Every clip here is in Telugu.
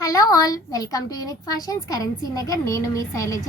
Hello all, welcome to unique fashions Currency Nagar. నేను మీ శైలజ.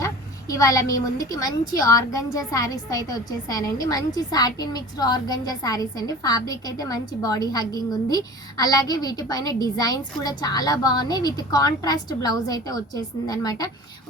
ఇవాళ మీ ముందుకి మంచి ఆర్గంజా శారీస్తో అయితే వచ్చేసానండి. మంచి సాటిన్ మిక్స్డ్ ఆర్గంజా శారీస్ అండి. ఫ్యాబ్రిక్ అయితే మంచి బాడీ హగ్గింగ్ ఉంది. అలాగే వీటిపైన డిజైన్స్ కూడా చాలా బాగున్నాయి. విత్ కాంట్రాస్ట్ బ్లౌజ్ అయితే వచ్చేసింది అనమాట.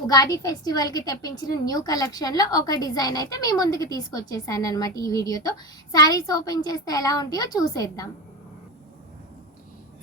ఉగాది ఫెస్టివల్కి తెప్పించిన న్యూ కలెక్షన్లో ఒక డిజైన్ అయితే మీ ముందుకు తీసుకొచ్చేసాను అనమాట. ఈ వీడియోతో శారీస్ ఓపెన్ చేస్తే ఎలా ఉంటాయో చూసేద్దాం.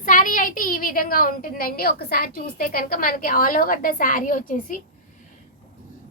శారీ అయితే ఈ విధంగా ఉంటుందండి. ఒకసారి చూస్తే కనుక మనకి ఆల్ ఓవర్ ద శారీ వచ్చేసి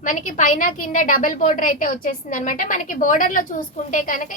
మనకి పైన కింద డబుల్ బోర్డర్ అయితే వచ్చేస్తుంది అనమాట. మనకి బోర్డర్ లో చూసుకుంటే కనుక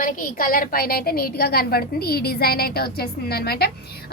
మనకి ఈ కలర్ పైన అయితే నీట్ గా కనబడుతుంది. ఈ డిజైన్ అయితే వచ్చేస్తుంది అనమాట.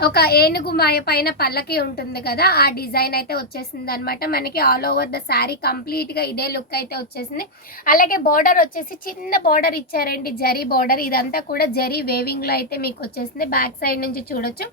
ఒక ఏనుగు మాయ పైన పల్లకి ఉంటుంది కదా, ఆ డిజైన్ అయితే వచ్చేసింది అనమాట. మనకి all over the sari complete గా ఇదే లుక్ అయితే వచ్చేసింది. అలాగే బోర్డర్ వచ్చేసి చిన్న బోర్డర్ ఇచ్చారండి, జరీ బోర్డర్. ఇదంతా కూడా జరీ వేవింగ్ లో అయితే మీకు వచ్చేసింది. బ్యాక్ సైడ్ నుంచి చూడొచ్చు.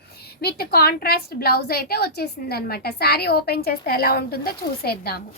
విత్ కాంట్రాస్ట్ బ్లౌజ్ అయితే వచ్చేసింది అనమాట. శారీ ఓపెన్ చేస్తే ఎలా ఉంటుందో చూసేద్దాము.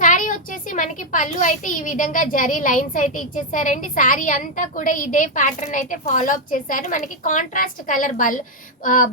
శారీ వచ్చేసి మనకి పళ్ళు అయితే ఈ విధంగా జరీ లైన్స్ అయితే ఇచ్చేసారండి. శారీ అంతా కూడా ఇదే ప్యాటర్న్ అయితే ఫాలో అప్ చేశారు. మనకి కాంట్రాస్ట్ కలర్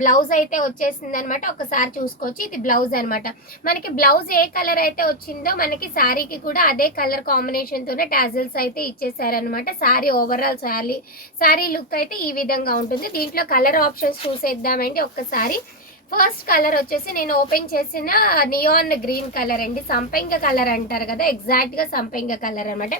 బ్లౌజ్ అయితే వచ్చేసింది అనమాట. ఒకసారి చూసుకోవచ్చు, ఇది బ్లౌజ్ అనమాట. మనకి బ్లౌజ్ ఏ కలర్ అయితే వచ్చిందో మనకి శారీకి కూడా అదే కలర్ కాంబినేషన్ తోనే టాజిల్స్ అయితే ఇచ్చేసారనమాట. శారీ ఓవరాల్ శారీ లుక్ అయితే ఈ విధంగా ఉంటుంది. దీంట్లో కలర్ ఆప్షన్స్ చూసేద్దామండి ఒక్కసారి. ఫస్ట్ కలర్ వచ్చేసి నేను ఓపెన్ చేసిన నియాన్ గ్రీన్ కలర్ అండి. సంపెంగ కలర్ అంటారు కదా, ఎగ్జాక్ట్ గా సంపెంగ కలర్ అనమాట.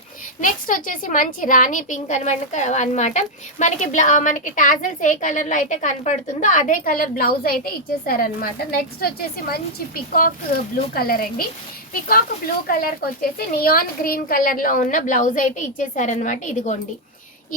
నెక్స్ట్ వచ్చేసి మంచి రాణి పింక్ అనమాట. మనకి టాజల్స్ ఏ కలర్ లో అయితే కనపడుతుందో అదే కలర్ బ్లౌజ్ అయితే ఇచ్చేసారనమాట. నెక్స్ట్ వచ్చేసి మంచి పికాక్ బ్లూ కలర్ అండి. పికాక్ బ్లూ కలర్ కి వచ్చేసి నియాన్ గ్రీన్ కలర్ లో ఉన్న బ్లౌజ్ అయితే ఇచ్చేసారనమాట. ఇదిగోండి,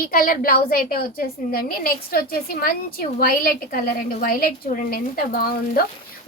ఈ కలర్ బ్లౌజ్ అయితే వచ్చేసిందండి. నెక్స్ట్ వచ్చేసి మంచి వైలెట్ కలర్ అండి. వైలెట్ చూడండి ఎంత బాగుందో.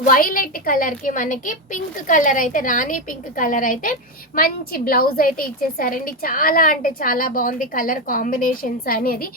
వైలెట్ కలర్ కి మనకి పింక్ కలర్ అయితే, రాణి పింక్ కలర్ అయితే మంచి బ్లౌజ్ అయితే ఇచ్చేసారండి. చాలా అంటే చాలా బాగుంది కలర్ కాంబినేషన్స్ అనేది.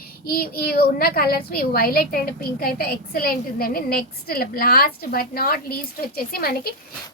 ఈ ఉన్న కలర్స్ ఈ వైలెట్ అండ్ పింక్ అయితే ఎక్సలెంట్ ఉందండి. Next last but not least వచ్చేసి మనకి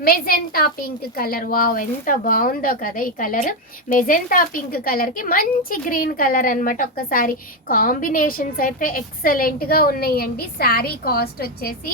మెజెంతా పింక్ కలర్. వావ్, ఎంత బాగుందో కదా ఈ కలర్. మెజెంతా పింక్ కలర్ కి మంచి గ్రీన్ కలర్ అనమాట. ఒక్కసారి కాంబినేషన్స్ అయితే ఎక్సలెంట్ గా ఉన్నాయండి. శారీ కాస్ట్ వచ్చేసి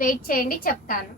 వెయిట్ చేయండి చెప్తాను.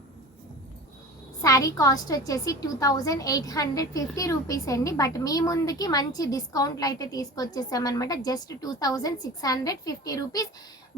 శారీ కాస్ట్ వచ్చేసి 2850 రూపీస్ అండి. బట్ మీ ముందుకి మంచి డిస్కౌంట్లు అయితే తీసుకొచ్చేసామన్నమాట. జస్ట్ 2650 రూపీస్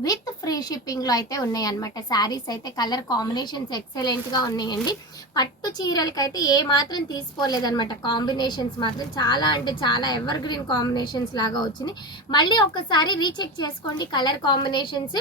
విత్ ఫ్రీ షిప్పింగ్లో అయితే ఉన్నాయి అనమాట. శారీస్ అయితే కలర్ కాంబినేషన్స్ ఎక్సలెంట్గా ఉన్నాయండి. పట్టు చీరలకి అయితే ఏ మాత్రం తీసుకోలేదన్నమాట. కాంబినేషన్స్ మాత్రం చాలా అంటే చాలా ఎవర్ గ్రీన్ కాంబినేషన్స్ లాగా వచ్చింది. మళ్ళీ ఒక్కసారి రీచెక్ చేసుకోండి కలర్ కాంబినేషన్స్.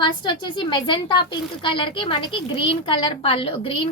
ఫస్ట్ వచ్చేసి మెజెంతా పింక్ కలర్కి మనకి గ్రీన్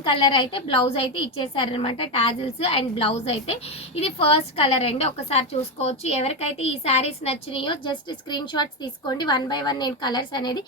కలర్ అయితే బ్లౌజ్ అయితే ఇచ్చేసారనమాట. టాజిల్స్ అండ్ బ్లౌజ్ అయితే ఇది ఫస్ట్ కలర్ అండి. ఒకసారి చూసుకోవచ్చు. ఎవరికైతే ఈ శారీస్ నచ్చినాయో జస్ట్ స్క్రీన్ షాట్స్ తీసుకోండి. 1 by 1 నేను కలర్స్ అనేది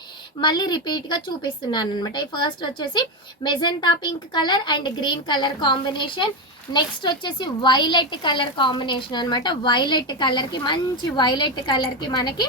మళ్ళీ రిపీట్గా చూపిస్తున్నాను అనమాట. ఈ ఫస్ట్ వచ్చేసి magenta pink colour and green colour combination. Next వచ్చేసి వైలెట్ కలర్ కాంబినేషన్ అనమాట. వైలెట్ కలర్కి మంచి వైలెట్ కలర్కి మనకి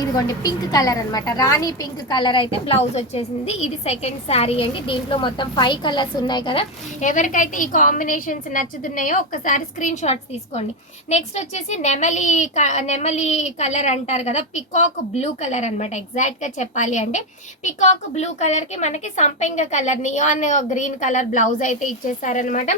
ఇదిగోండి పింక్ కలర్ అనమాట. రాణి పింక్ కలర్ అయితే బ్లౌజ్ వచ్చేసింది. ఇది సెకండ్ శారీ అండి. దీంట్లో మొత్తం 5 కలర్స్ ఉన్నాయి కదా. ఎవరికైతే ఈ కాంబినేషన్స్ నచ్చుతున్నాయో ఒక్కసారి స్క్రీన్ షాట్స్ తీసుకోండి. నెక్స్ట్ వచ్చేసి నెమలి కలర్ అంటారు కదా, పికాక్ బ్లూ కలర్ అనమాట. ఎగ్జాక్ట్గా చెప్పాలి అంటే పికాక్ బ్లూ కలర్కి మనకి సంపెంగ colour neon green colour blouse అయితే ఇచ్చేసారనమాట.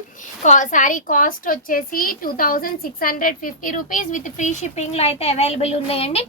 శారీ కాస్ట్ వచ్చేసి 2650 రూపీస్ విత్ ఫ్రీ షిప్పింగ్లో అయితే అవైలబుల్ ఉన్నాయండి.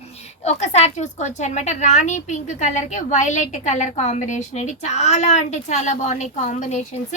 ఒకసారి చూసుకోవచ్చు అనమాట. రాణి పింక్ కలర్కి వైలెట్ కలర్ కాంబినేషన్ అండి. చాలా అంటే చాలా బాగున్నాయి కాంబినేషన్స్.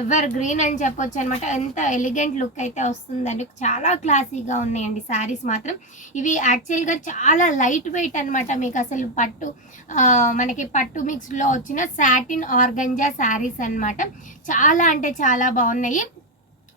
ఎవర్ గ్రీన్ అని చెప్పొచ్చు అనమాట. ఎంత ఎలిగెంట్ లుక్ అయితే వస్తుందండి. చాలా క్లాసీగా ఉన్నాయండి శారీస్ మాత్రం. ఇవి యాక్చువల్గా చాలా లైట్ వెయిట్ అనమాట. మీకు అసలు మనకి పట్టు మిక్స్లో వచ్చిన సాటిన్ ఆర్గంజా శారీస్ అనమాట. చాలా అంటే చాలా బాగున్నాయి.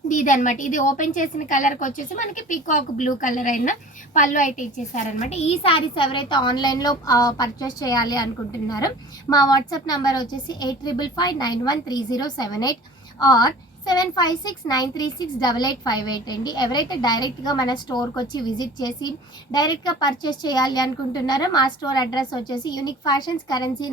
ఇదనమాట. ఇది ఓపెన్ చేసిన కలర్కి వచ్చేసి మనకి పీకాక్ బ్లూ కలర్ అయిన పళ్ళు అయితే ఇచ్చేసారనమాట. ఈ శారీస్ ఎవరైతే ఆన్లైన్లో పర్చేస్ చేయాలి అనుకుంటున్నారో మా వాట్సాప్ నెంబర్ వచ్చేసి 8555913078 ఆర్ 7569368858 అండి. ఎవరైతే డైరెక్ట్గా మన స్టోర్కి వచ్చి విజిట్ చేసి డైరెక్ట్గా పర్చేస్ చేయాలి అనుకుంటున్నారో మా స్టోర్ అడ్రస్ వచ్చేసి unique fashions Currency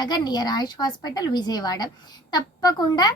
Nagar near Ayush hospital Vijayawada. తప్పకుండా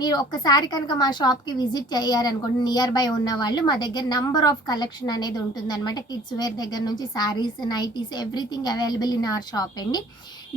మీరు ఒక్కసారి కనుక మా షాప్కి విజిట్ చేయాలనుకోండి, నియర్ బై ఉన్న వాళ్ళు, మా దగ్గర నంబర్ ఆఫ్ కలెక్షన్ అనేది ఉంటుందన్నమాట. కిడ్స్ వేర్ దగ్గర నుంచి saris, nighties, everything available in our shop అండి.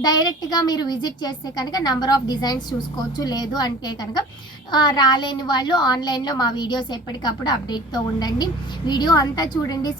డైరెక్ట్గా మీరు విజిట్ చేస్తే కనుక నెంబర్ ఆఫ్ డిజైన్స్ చూసుకోవచ్చు. లేదు అంటే కనుక రాలేని వాళ్ళు ఆన్లైన్లో మా వీడియోస్ ఎప్పటికప్పుడు అప్డేట్తో ఉండండి. వీడియో అంతా చూడండి,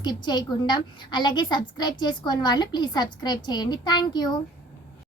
స్కిప్ చేయకుండా. అలాగే సబ్స్క్రైబ్ చేసుకోని వాళ్ళు ప్లీజ్ సబ్స్క్రైబ్ చేయండి. Thank you.